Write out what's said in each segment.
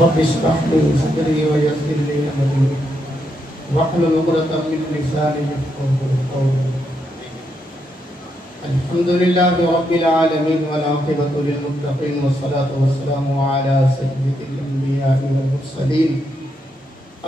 رب اشرح لي صدري ويسر لي امري واحلل عقدة من لساني يفقهوا قولي. الحمد لله رب العالمين والعاقبة للمتقين والصلاة والسلام على سيد الأنبياء والمرسلين.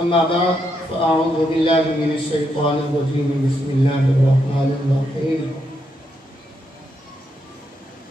أما بعد فأعوذ بالله من الشيطان الرجيم. بسم الله الرحمن الرحيم.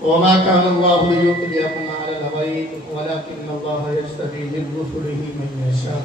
وما كان الله ليطلعكم على الغيب ولكن الله يجتبي من رسله من يشاء.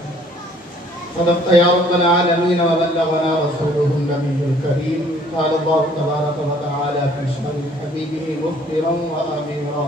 صدقت يا رب العالمين وبلغنا رسوله النبي الكريم. قال الله تبارك وتعالى في شأن حبيبه مخبرا وآمرا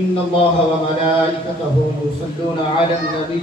إن الله وملائكته يصلون على النبي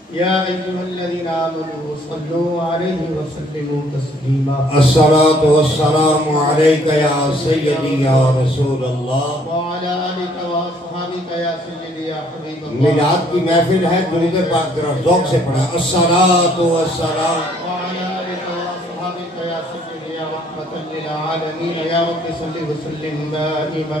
يا أيها الذين آمنوا صلوا عليه وسلموا تسليما. الصلاة والسلام عليك يا سيدي يا رسول الله وعلى آلك وأصحابك يا سيدي يا حبيب الله. میلاد کی محفل ہے، درود پاک ذرا ذوق سے پڑھا. الصلاة والسلام وعلى آلك وأصحابك يا سيدي يا رحمة للعالمين. يا رب صل وسلم دائما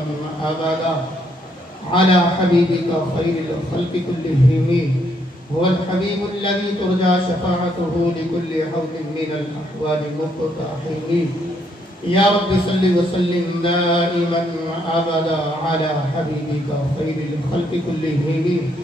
أبدا على حبيبك خير الخلق كلهم. هو الحبيب الذي ترجى شفاعته لكل حوض من الأحوال مقتحم. يا رب صل وسلم دائما أبدا على حبيبك خير الخلق كلهم.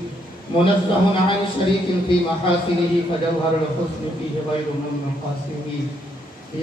منزه عن شريك في محاسنه فجوهر الحسن فيه غير منقسم.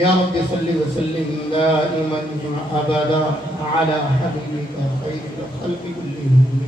يا رب صل وسلم دائما أبدا على حبيبك خير الخلق كلهم.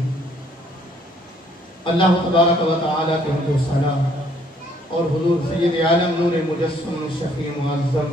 اللہ تبارک و تعالیٰ کے حمد و ثنا اور حضور سید عالم نور مجسم شفیع معظم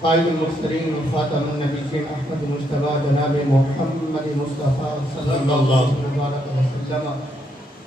قائد المرسلین و خاتم النبیین احمد مجتبی جناب محمد مصطفیٰ صلی اللہ علیہ وسلم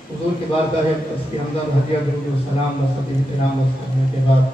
حضور کی بارگاہ اقدس کی حمد ہدیہ درود و سلام و سب احترام کرنے کے بعد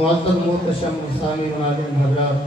معزز محتشم سامعین عالم حضرات،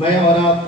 میں اور آپ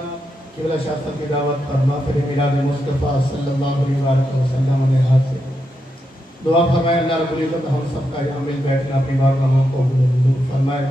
قبلہ شاہ صاحب کی دعوت پر محفل میلاد مصطفیٰ صلی اللہ علیہ وسلم نے ہاتھ سے دعا فرمائے. اللہ رب العزت ہم سب کا یہاں مل بیٹھنا اپنی بارگاہوں کو منظور فرمائے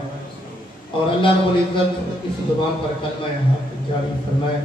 اور اللہ رب العزت اس زبان پر کلمہ حق جاری فرمائے.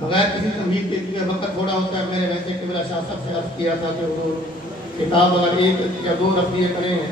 بغیر کسی تمہید کے لیے وقت تھوڑا ہوتا ہے. میں نے ویسے قبلہ شاہ صاحب سے عرض کیا تھا کہ حضور کتاب اگر ایک یا دو رفعیے کریں ہیں،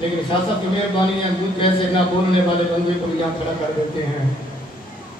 لیکن شاہ صاحب کی مہربانی ہے جیسے نہ بولنے والے بندے کو یہاں کھڑا کر دیتے ہیں،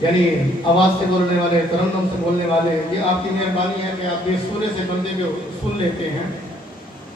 یعنی آواز سے بولنے والے، ترنم سے بولنے والے. یہ آپ کی مہربانی ہے کہ آپ بے سورے سے بندے کو سن لیتے ہیں.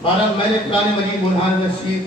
بارہ میں نے قرآن مجید برہان رشید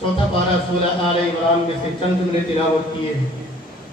چوتھا پارہ سورہ آل عمران میں سے چند جملے تلاوت کیے.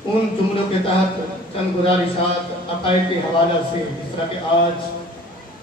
ان جملوں کے تحت چند گزارشات عقائد کے حوالہ سے، جس طرح کہ آج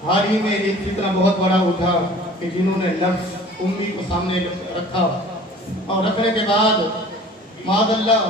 حال ہی میں ایک فتنہ بہت بڑا اٹھا کہ جنہوں نے لفظ امی کو سامنے رکھا اور رکھنے کے بعد معاذ اللہ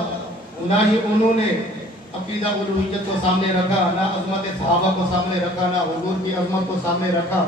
نہ ہی انہوں نے عقیدہ الوہیت کو سامنے رکھا، نہ عظمت صحابہ کو سامنے رکھا، نہ حضور کی عظمت کو سامنے رکھا،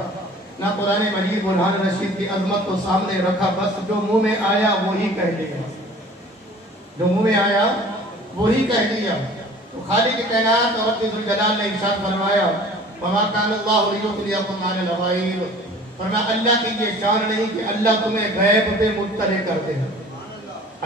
نہ قرآن مجید برہان رشید کی عظمت کو سامنے رکھا. بس جو منہ میں آیا وہی کہہ لیا، جو منہ میں آیا وہی کہہ لیا. تو خالق کائنات اور رب ذوالجلال نے ارشاد فرمایا وَمَا كَانَ اللَّهُ لِيُطْلِعَكُمْ عَلَى الْغَيْبِ. فرمایا اللہ کی یہ شان نہیں کہ اللہ تمہیں غیب پہ مطلع کر دے،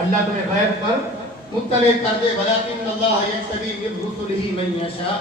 اللہ تمہیں غیب پر مطلع کر دے. وَلَكِنَّ اللَّهَ يَجْتَبِي مِن رُّسُلِهِ مَن يَشَاءُ.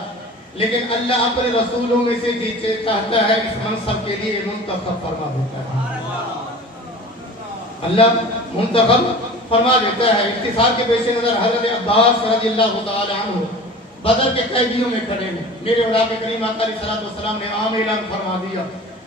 لیکن اللہ اپنے رسولوں میں سے جسے چاہتا ہے اس منصب کے لیے منتخب فرما دیتا ہے. اللہ منتخب فرما دیتا ہے. اختصار کے پیش نظر حضرت عباس رضی اللہ تعالی عنہ بدر کے قیدیوں میں کھڑے ہیں. میرے اولیاء کریم آقا علیہ السلام نے عام اعلان فرما دیا.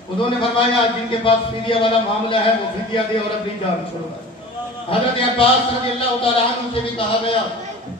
انہوں نے فرمایا جن کے پاس فدیہ والا معاملہ ہے وہ فدیہ دے اور اپنی جان چھوڑ. حضرت عباس رضی اللہ تعالی عنہ سے بھی کہا گیا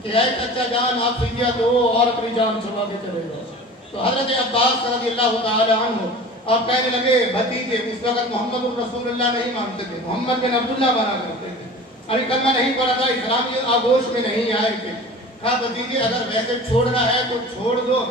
کہ اے چچا جان آپ فدیہ دو اور اپنی جان چھڑوا کے چلے جاؤ. تو حضرت عباس رضی اللہ تعالی عنہ اور کہنے لگے بھتیجے، اس وقت محمد الرسول اللہ نہیں مانتے تھے، محمد بن عبداللہ بنا کرتے تھے، ابھی کلمہ نہیں پڑھا تھا، اسلامی آغوش میں نہیں آئے تھے. کہا بھتیجے اگر ویسے چھوڑنا ہے تو چھوڑ دو،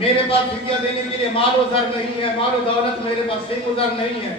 میرے پاس فدیہ دینے کے لیے مال و زر نہیں ہے، مال و دولت میرے پاس سنگ و زر نہیں ہے،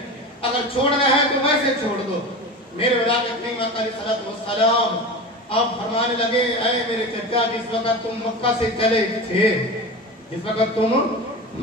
اگر چھوڑنا ہے تو ویسے چھوڑ دو. میرے اولیاء کریم آقا علیہ السلام آپ فرمانے لگے اے میرے چچا جس وقت تم مکہ سے چلے تھے، جس وقت تم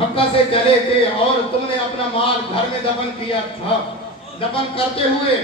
مکہ سے چلے تھے اور تم نے اپنا مال گھر میں دفن کیا تھا، دفن کرتے ہوئے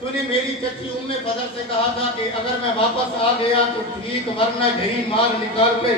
تو نے میری چچی ام بدر سے کہا تھا کہ اگر میں واپس آ گیا تو ٹھیک ورنہ یہی مال نکال کے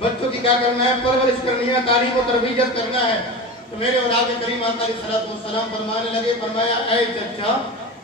बच्चों की क्या करना है, परवरिश करनी है, तालीम और तरबियत करना है। तो मेरे और आपके करीम आका अलैहिस्सलाम फरमाने लगे, फरमाया ऐ चचा,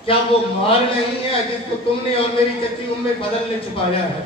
क्या वो माल नहीं है जिसको तुमने और मेरी चची उम्मे फजल ने छुपाया है?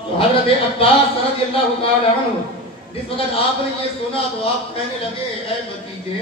तो हजरत अब्बास रज़ियल्लाहु ताला अन्हु जिस वक्त आपने ये सुना तो आप कहने लगे, ऐ भतीजे,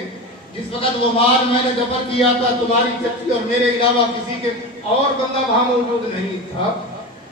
जिस वक्त वो माल मैंने जबर किया था तुम्हारी चची और मेरे अलावा किसी के और बंदा वहां मौजूद नहीं था,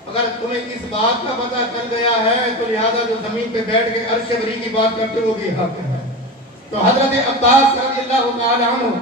अगर तुम्हें इस बात का पता चल गया है तो लिहाजा जो जमीन पे बैठ के अर्श बरी की बात करते वो भी हक है। तो हजरत अब्बास रज़ियल्लाहु ताला अन्हु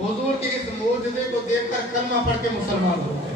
हुजूर के इस मौजूदे को देखकर कलमा पढ़ के मुसलमान हो गए।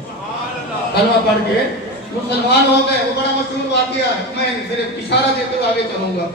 कलमा पढ़ के मुसलमान हो गए। वो बड़ा मशहूर वाकया है, मैं सिर्फ इशारा देते हुए आगे चलूंगा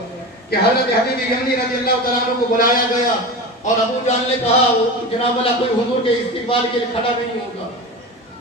कि हजरत हबीब यमनी रज़ियल्लाहु ताला अन्हु को बुलाया गया और अबू जान ने कहा जनाब वाला कोई हुजूर के इस्तिकबाल के लिए खड़ा नहीं होगा,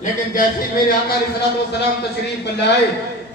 लेकिन जैसे ही मेरे आका अलैहिस्सलाम तशरीफ लाए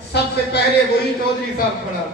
सबसे पहले वही चौधरी साहब खड़ा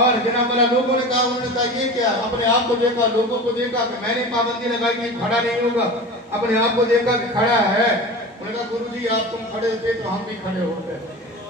और जनाब वाला लोगों ने कहा, उन्होंने कहा ये क्या, अपने आप को देखा, लोगों को देखा कि मैंने पाबंदी लगाई कि खड़ा नहीं होगा, अपने आप को देखा कि खड़ा है। उन्होंने कहा गुरुजी आप तुम खड़े थे तो हम भी खड़े हो गए।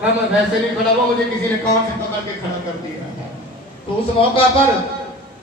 कहा मैं वैसे नहीं खड़ा हुआ, मुझे किसी ने कान से पकड़ के खड़ा कर दिया। तो उस मौका पर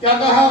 क्या कहा,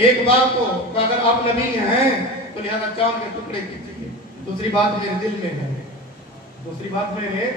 एक बात तो अगर आप नबी हैं तो लिहाजा चांद के टुकड़े कीजिए, दूसरी बात मेरे दिल में है, दूसरी बात मेरे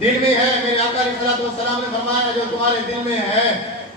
दिल में है। मेरे आका अलैहिस्सलाम ने फरमाया जो तुम्हारे दिल में है,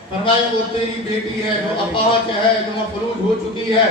फरमाया वो तेरी बेटी है जो अपाहज है, जो मफलूज हो चुकी है,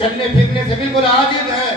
चलने फिरने से बिल्कुल आजिज है।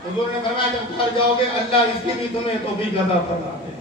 हुजूर ने फरमाया जब घर जाओगे अल्लाह इसकी भी तुम्हें तौफीक अता फरमाए।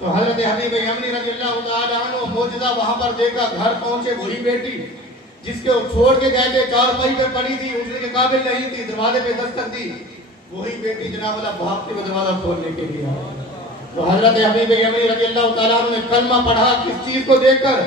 तो हजरत हबीब यमनी रज़ियल्लाहु ताला अन्हु मौजूदा वहां पर देखा, घर पहुंचे वही बेटी जिसके छोड़ के गए थे, चारपाई पे पड़ी थी, उठने के काबिल नहीं थी, दरवाजे पे दस्तक दी, वही बेटी जनाब वाला भागते हुए दरवाजा खोलने के लिए आई। तो हजरत हबीब यमनी रज़ियल्लाहु ताला अन्हु ने कलमा पढ़ा, किस चीज को देखकर,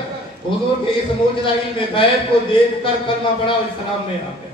हुजूर के इस मौजूदा इल्म गैब को देखकर कलमा पढ़ा और इस्लाम में आ गए।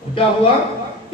तो क्या हुआ,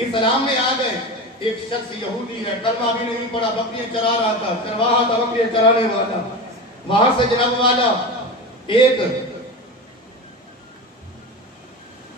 इस्लाम में आ गए। एक शख्स यहूदी है, कलमा भी नहीं पढ़ा, बकरियां चरा रहा था, चरवाहा था, बकरियां चराने वाला। वहां से जनाब वाला एक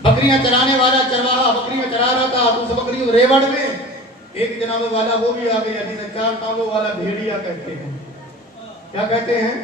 बकरियां चराने वाला चरवाहा बकरियां चरा रहा था, तो उस बकरी रेवड़ में एक जनाब वाला वो भी आ गया जिसे चार टांगों वाला भेड़िया कहते हैं। क्या कहते हैं,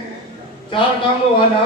चार टांगों वाला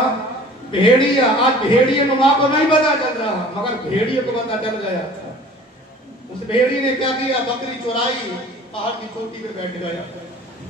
भेड़िया। आज भेड़िए नुमा को नहीं पता चल रहा, मगर भेड़िए को पता चल गया। उस भेड़िए ने क्या किया, बकरी चुराई, पहाड़ की चोटी पे बैठ गया।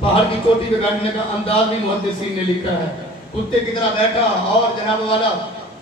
पहाड़ की चोटी पे बैठने का अंदाज भी मुहद्दिसीन ने लिखा है, कुत्ते की तरह बैठा। और जनाब वाला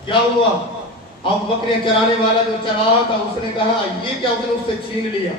क्या हुआ, अब बकरियां चराने वाला जो चराहा था उसने कहा ये क्या, उसने उससे छीन लिया।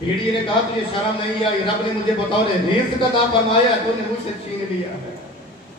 भेड़िए ने कहा तुझे शर्म नहीं आई, रब ने मुझे बतौर रिज़्क़ अता फरमाया, तूने मुझसे छीन लिया है।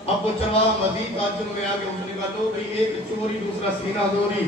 अब वो चरवाहा मजीद ताज्जुब में आ गया। उसने कहा लो भाई, एक चोरी दूसरा सीना जोरी,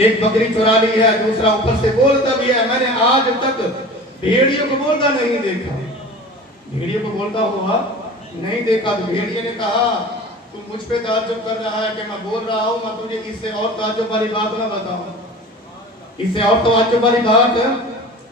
एक बकरी चुरा ली है, दूसरा ऊपर से बोलता भी है। मैंने आज तक भेड़ियों को बोलता नहीं देखा, भेड़ियों को बोलता हुआ नहीं देखा। तो भेड़िए ने कहा तू मुझ पे ताज्जुब कर रहा है कि मैं बोल रहा हूँ, मैं तुझे इससे और ताज्जुब वाली बात ना बताऊं, इससे और ताज्जुब वाली बात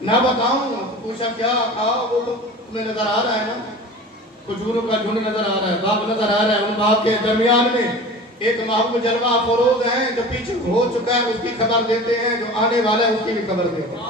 ना बताऊं। तो पूछा क्या, कहा वो तो तुम्हें नजर आ रहा है ना, खजूरों का झुंड नजर आ रहा है, बाग नजर आ रहा है, उन बाग के दरमियान में एक महबूब जलवा फरोज है, जो पीछे हो चुका है उसकी खबर देते हैं, जो आने वाला है उसकी भी खबर देते हैं।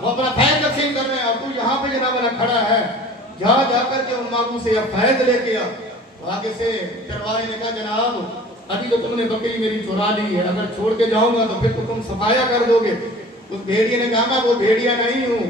वो अपना फैज तकसीम कर रहे हैं और तू यहाँ पे जनाब वाला खड़ा है, जा जाकर के उन महबूब से फैज लेके आ। आगे से चरवाहे ने कहा जनाब अभी तो तुमने बकरी मेरी चुरा ली है, अगर छोड़ के जाऊंगा तो फिर तो तुम सफाया कर दोगे। उस भेड़िए ने कहा मैं वो भेड़िया नहीं हूँ,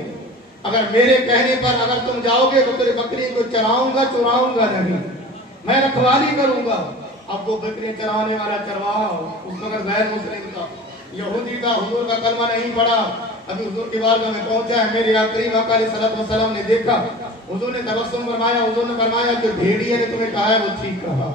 अगर मेरे कहने पर अगर तुम जाओगे तो तेरे बकरी को चराऊंगा, चुराऊंगा नहीं, मैं रखवाली करूंगा। अब वो बकरी चराने वाला चरवाहा उस वक्त गैर मुस्लिम था, यहूदी था, हुजूर का कलमा नहीं पढ़ा, अभी हुजूर की बारगाह में पहुंचा है। मेरे करीम आका अलैहिस्सलाम ने देखा, हुजूर ने तबस्सुम फरमाया, हुजूर ने फरमाया कि भेड़िए ने तुम्हें कहा है वो ठीक कहा।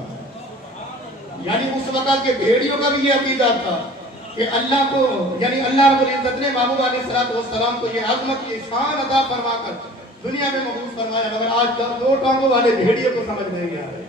यानी उस वक्त के भेड़ियों का भी ये अकीदा था कि अल्लाह को, यानी अल्लाह रब्बुल इज्जत ने महबूब अलैहिस्सलाम को ये अज़मत, ये शान अता फरमाकर दुनिया में महबूब फरमाया। मगर आज दो टांगों वाले भेड़िए को समझ नहीं आ रही,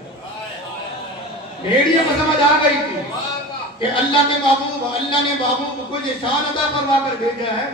भेड़िए को समझ आ गई थी कि अल्लाह के महबूब, अल्लाह ने महबूब को ये शान अता फरमाकर भेजा है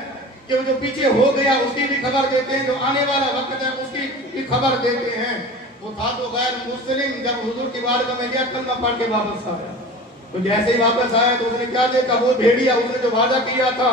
कि वो जो पीछे हो गया उसकी भी खबर देते हैं, जो आने वाला वक्त है उसकी भी खबर देते हैं। वो था तो गैर मुस्लिम, जब हुजूर की बारगाह में गया कलमा पढ़ के वापस आया, तो जैसे ही वापस आया तो उसने क्या देखा, वो भेड़िया उसने जो वादा किया था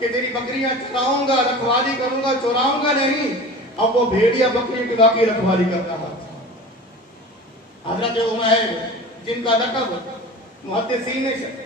कि तेरी बकरियां चराऊंगा, रखवाली करूंगा, चुराऊंगा नहीं, अब वो भेड़िया बकरियों की वाकई रखवाली कर रहा था। हजरत उमैर जिनका लक़ब मुहद्दिसीन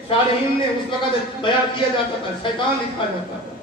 शारहीन ने उस वक़्त बयान किया जाता था, शैतान लिखा जाता था।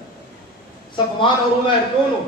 सफवान और उमैर दोनों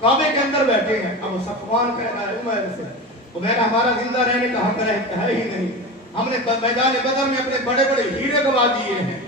काबे के अंदर बैठे हैं। अब सफवान कह रहा है उमैर से, उमैर हमारा जिंदा रहने का हक है ही नहीं, हमने मैदान बदर में अपने बड़े बड़े हीरे गवा दिए हैं,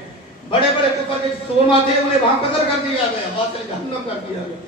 बड़े बड़े कुफर के सोना थे उन्हें वहां कदर कर दिया गया, वासिल जहन्नम कर दिया गया।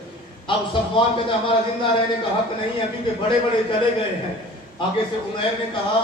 अब सफवान कहते हमारा जिंदा रहने का हक नहीं है क्योंकि बड़े बड़े चले गए हैं। आगे से उमैर ने कहा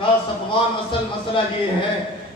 सफवान असल मसला ये है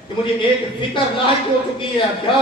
कि मुझे एक फिक्र लाहिक हो चुकी है क्या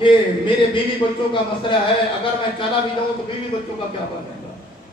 कि मेरे बीवी बच्चों का मसला है, अगर मैं चला भी जाऊं तो बीवी बच्चों का क्या बनेगा,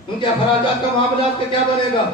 उनके अखराजात का मामलात का क्या बनेगा।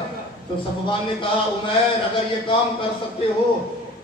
तो सफवान ने कहा उमैर अगर ये काम कर सकते हो,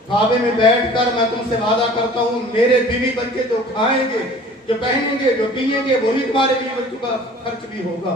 काबे में बैठकर मैं तुमसे वादा करता हूँ मेरे बीवी बच्चे जो खाएंगे, जो पहनेंगे, जो पिएंगे, वही तुम्हारे बीवी बच्चों का खर्च भी होगा।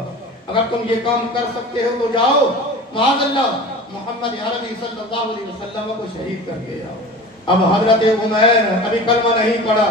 अगर तुम ये काम कर सकते हो तो जाओ, माअल्लाह मोहम्मद अरबी सल्लल्लाहु अलैहि वसल्लम को शहीद करके जाओ। अब हजरत उमैर अभी कलमा नहीं पड़ा,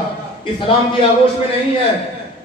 इस्लाम की आगोश में नहीं है,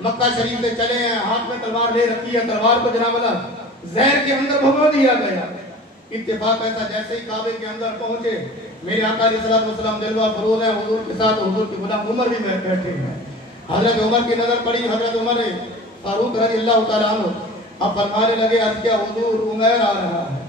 मक्का शरीफ से चले हैं, हाथ में तलवार ले रखी है, तलवार को जनाबला जहर के अंदर भगो दिया गया। इत्तेफाक ऐसा जैसे ही काबे के अंदर पहुंचे, मेरे आका अलैहि सलाम दिलवा फरोज है, हुजूर के साथ हुजूर के गुलाम उमर भी बैठे हैं। हजरत उमर की नजर पड़ी, हजरत उमर फारूक रज़ी अल्लाह तआला अन्हु अब फरमाने लगे अर्ज क्या हुजूर उमैर आ रहा है,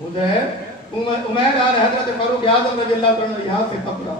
उमैर आ रहा है। हजरत फारूक आज़म रज़ी अल्लाह तआला यहाँ से पकड़ा,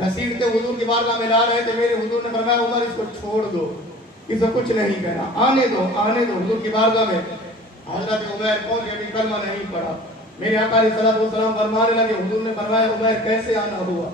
घसीटते हुजूर की बारगाह में ला रहे थे। मेरे हुजूर ने फरमाया उमर इसको छोड़ दो, इसे कुछ नहीं कहना, आने दो हुजूर की बारगाह में। हजरत उमैर पहुंच गए, कलमा नहीं पड़ा। मेरे आका अलैहिस्सलाम फरमाने लगे, हुजूर ने फरमाया उमैर कैसे आना हुआ।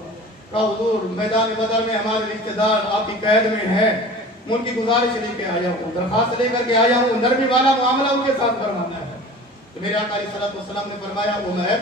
कहा हुजूर मैदान बदर में हमारे रिश्तेदार आपकी कैद में है, उनकी गुजारिश लेके आया हूँ, दरखास्त लेकर के आया हूँ, नरमी वाला मामला उनके साथ फरमाना है। तो मेरे आका अलैहिस्सलाम ने फरमाया उमैर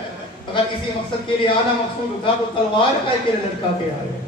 अगर इसी मकसद के लिए आना मकसूद था तो तलवार का के लटका के आए।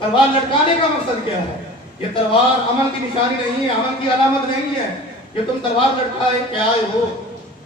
तलवार लटकाने का मकसद क्या है? ये तलवार अमन की निशानी नहीं है, अमन की अलामत नहीं है कि तुम तलवार लटकाए के आए हो।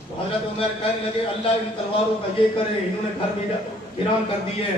तो हजरत उमर कहने लगे अल्लाह इन तलवारों का ये करे, इन्होंने घर भी वीरान कर दिए,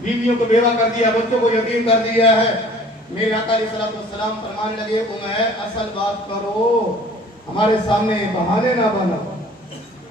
बीवियों को बेवा कर दिया, बच्चों को यतीम कर दिया है। मेरे आका अलैहिस्सलाम फरमाने लगे उमैर असल बात करो, हमारे सामने बहाने ना बनाओ,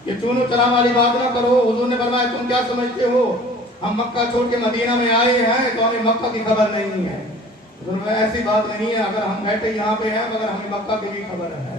ये चूनो चला वाली बात ना करो। हुजूर ने फरमाया तुम क्या समझते हो हम मक्का छोड़ के मदीना में आए हैं तो हमें मक्का की खबर नहीं है। ऐसी बात नहीं है, अगर हम बैठे यहाँ पे हैं मगर हमें मक्का की भी खबर है।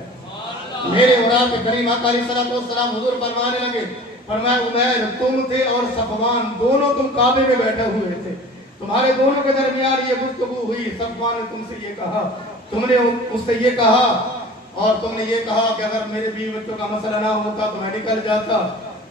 मेरे औलाद करीम आका अलैहिस्सलाम हुजूर फरमाने लगे, फरमाया उमैर तुम थे और सफवान दोनों तुम काबे में बैठे हुए थे, तुम्हारे दोनों के दरमियान ये गुफ्तगू हुई। सफवान ने तुमसे ये कहा, तुमने उससे ये कहा और तुमने ये कहा कि अगर मेरे बीवी बच्चों का मसला ना होता तो मैं निकल जाता।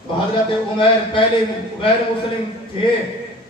तो हजरत उमैर पहले गैर मुस्लिम थे,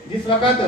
जिस वक़्त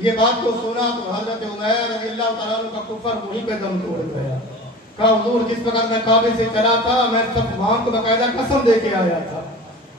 ये बात को सुना तो हजरत उमैर रज़ियल्लाहु तआला अन्हु का कुफर वहीं पे दम तोड़ गया। कहा हुजूर जिस वक़्त मैं काबे से चला था मैं सफवान को बकायदा कसम दे के आया था,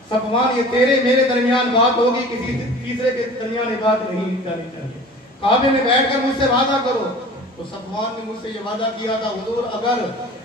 सफवान ये तेरे मेरे दरमियान बात होगी, किसी तीसरे के दरमियान ये बात नहीं जानी चाहिए, काबे में बैठकर मुझसे वादा करो। तो सफवान ने मुझसे ये वादा किया था हुजूर अगर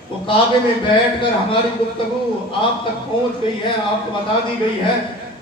वो काबे में बैठकर हमारी गुफ्तगू आप तक पहुंच गई है, आपको बता दी गई है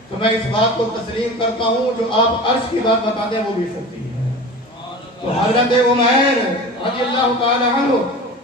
तो मैं इस बात को तस्लीम करता हूँ, जो आप अर्श की बात बता दें वो भी सच्ची है। तो हजरत उमैर रज़ियल्लाहु तआला अन्हु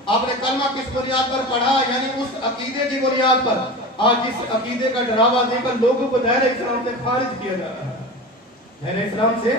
आपने कलमा किस बुनियाद पर पढ़ा, यानी उस अकीदे की बुनियाद पर। आज जिस अकीदे का डरावा देकर लोगों को दायरे इस्लाम से खारिज किया जा रहा है, दायरे इस्लाम से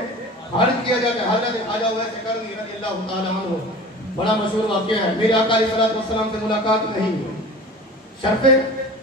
खारिज किया जाता है। हजरत ख्वाजा उवैस करनी रज़ियल्लाहु तआला अन्हु बड़ा मशहूर वाक़या है, मेरे आका अलैहिस्सलाम से मुलाकात नहीं हुई, शर्फ़े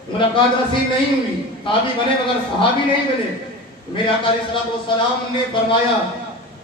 मुलाकात नसीब नहीं हुई, ताबी बने मगर सहाबी नहीं बने। मेरे आका अलैहिस्सलाम ने फरमाया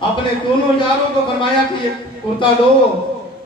अपने दोनों यारों को फरमाया कि ये कुर्ता लो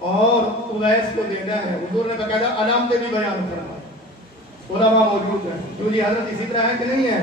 और उवैस को देना है। हुजूर ने बकायदा अलामतें भी बयान फरमाई, उलमा मौजूद है, जो जी हजरत इसी तरह है कि नहीं है।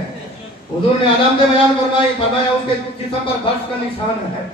हुजूर ने अलामतें बयान फरमाई, फरमाया उसके जिस्म पर फर्श का निशान है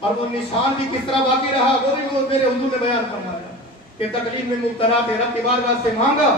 और वो निशान भी किस तरह बाकी रहा वो भी वो मेरे हुजूर ने बयान फरमाया कि तकलीफ में मुब्तला थे, रब की बारगाह से मांगा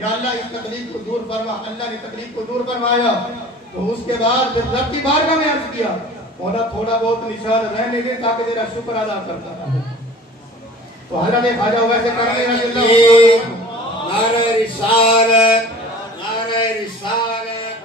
या अल्लाह इस तकलीफ को दूर फरमा। अल्लाह ने तकलीफ को दूर फरमाया तो उसके बाद जब रब की बारगाह में अर्ज किया मौला थोड़ा बहुत निशान रहने दे ताकि तेरा शुक्र अदा करता रहे। तो हजरत ख्वाजा उवैस करनी नारे रिसालत, नारे रिसालत,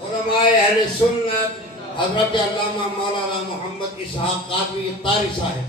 उलमाए अहले सुन्नत हजरत अल्लामा मौलाना मोहम्मद की साहब कादरी तारी साहब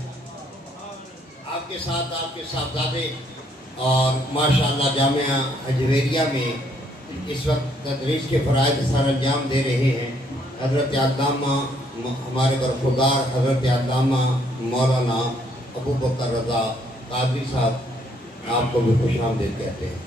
आपके साथ आपके साहबजादे और माशाअल्लाह जामिया हजवेरिया में इस वक्त तदरीस के फ़राइज़ सर अंजाम दे रहे हैं। हजरत अल्लामा हमारे बरखुरदार हज़रत अल्लामा मौलाना अबू बकर रज़ा कादरी साहब आपको भी खुशामदीद कहते हैं।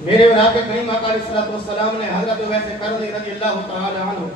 मेरे और आपके करीम आका अलैहिस्सलाम ने हज़रत उवैस करनी रज़ियल्लाहु तआला अन्हु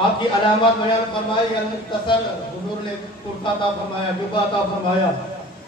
आपकी अलामत बयान फरमाई। अल-मुख्तसर हुजूर ने कुर्ता अता फरमाया, जुब्बा अता फरमाया,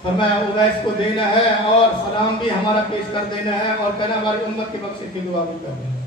फरमाया उवैस को देना है और सलाम भी हमारा पेश कर देना है और कहना हमारी उम्मत की बख्शिश की दुआ भी करनी है।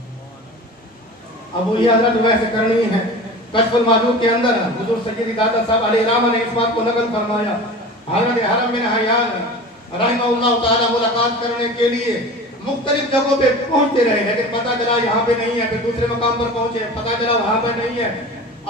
अब वही हज़रत उवैस करनी है। कश्फुल मादूद के अंदर हुजूर सय्यदी दादा साहब अलैहिर्रहमा ने इस बात को नकल फरमाया। हज़रत हरम बिन हयान रहमहुल्लाह ताला मुलाकात करने के लिए मुख्तलिफ जगहों पे पहुंचते रहे, लेकिन पता चला यहाँ पे नहीं है, फिर दूसरे मकाम पर पहुंचे, पता चला वहाँ पर नहीं है।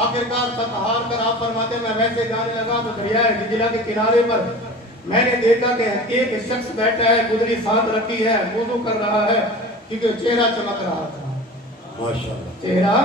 आखिरकार थक हार कर आप फरमाते मैं वैसे जाने लगा तो दरिया जिला के किनारे पर मैंने देखा कि एक शख्स बैठा है, गुदरी साथ रखी है, वुज़ू कर रहा है, क्योंकि चेहरा चमक रहा था, माशाअल्लाह चेहरा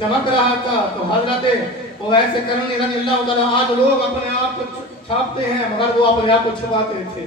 चमक रहा था। तो हजरत उवैस करनी रज़ियल्लाहु ताला, आज लोग अपने आप को छापते हैं मगर वो अपने आप को छुपाते थे।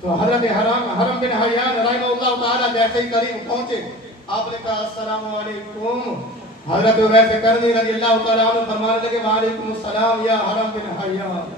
तो हजरत हरम बिन हयान रहमहुल्लाह ताला जैसे ही करीब पहुंचे आपने कहा अस्सलामु अलैकुम। हजरत उवैस करनी रज़ियल्लाहु ताला अन्हु फरमाने लगे वालेकुम अस्सलाम या हरम बिन हयान।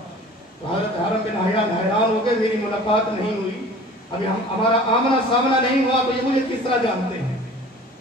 तो हजरत हरम बिन हयान हैरान हो गए, मेरी मुलाकात नहीं हुई, अभी हमारा आमना सामना नहीं हुआ, तो ये मुझे किस तरह जानते हैं,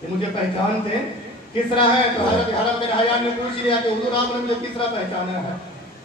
ये मुझे पहचानते किस तरह है। तो हजरत हरम बिन हयान ने पूछ लिया कि हुजूर आपने मुझे किस तरह पहचाना है।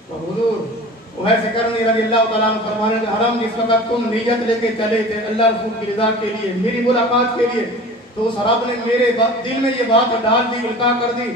तो हुजूर उवैस करनी रज़ियल्लाहु ताला अन्हु फरमाने लगे हरम जिस वक्त तुम नियत लेके चले थे अल्लाह रसूल की रज़ा के लिए, मेरी मुलाकात के लिए, तो उस रब ने मेरे दिल में ये बात डाल दी, इल्का कर दी,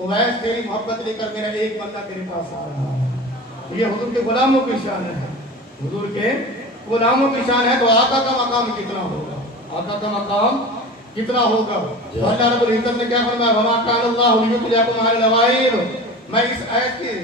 उवैस तेरी मोहब्बत लेकर मेरा एक बंदा तेरे पास आ रहा है। ये हुजूर के गुलामों की शान है, हुजूर के गुलामों की शान है। तो आका का मकाम कितना होगा, आका का मकाम कितना होगा। तो अल्लाह रब्बुल इज्जत ने क्या फरमाया वमा कान अल्लाहु लियुतलिअकुम अल नवाइब। मैं इस आयत की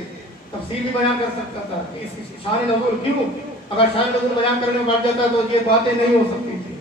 तफसीर भी बयान कर सकता था कि इस शान नज़ूल क्यों, अगर शान नज़ूल बयान करने में बढ़ जाता तो ये बातें नहीं हो सकती थी,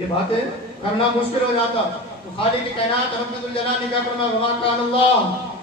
ये बातें करना मुश्किल हो जाता। तो खालिक कायनात रब्बुल जलाल ने क्या फरमाया वमा कान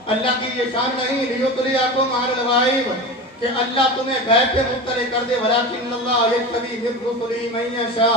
अल्लाह की ये शान नहीं लियुतलिअकुम अल नवाइब कि अल्लाह तुम्हें गैब पे मुत्तले कर दे, वलाकिन अल्लाह यज्तबी मिन रुसुलिही मन यशा,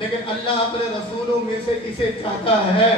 लेकिन अल्लाह अपने रसूलों में से इसे चाहता है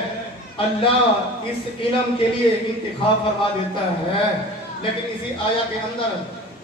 अल्लाह इस इल्म के लिए इंतखाब फरमा देता है। लेकिन इसी आया के अंदर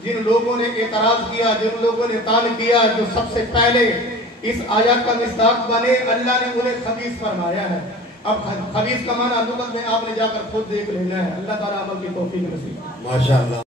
जिन लोगों ने एतराज किया, जिन लोगों ने तान किया, जो सबसे पहले इस आयत का मिस्ताक बने, अल्लाह ने उन्हें खबीस फरमाया है। अब खबीस का माना लुगत में आपने जाकर खुद देख लेना है। अल्लाह ताला अमल की तौफीक नसीब। माशाअल्लाह।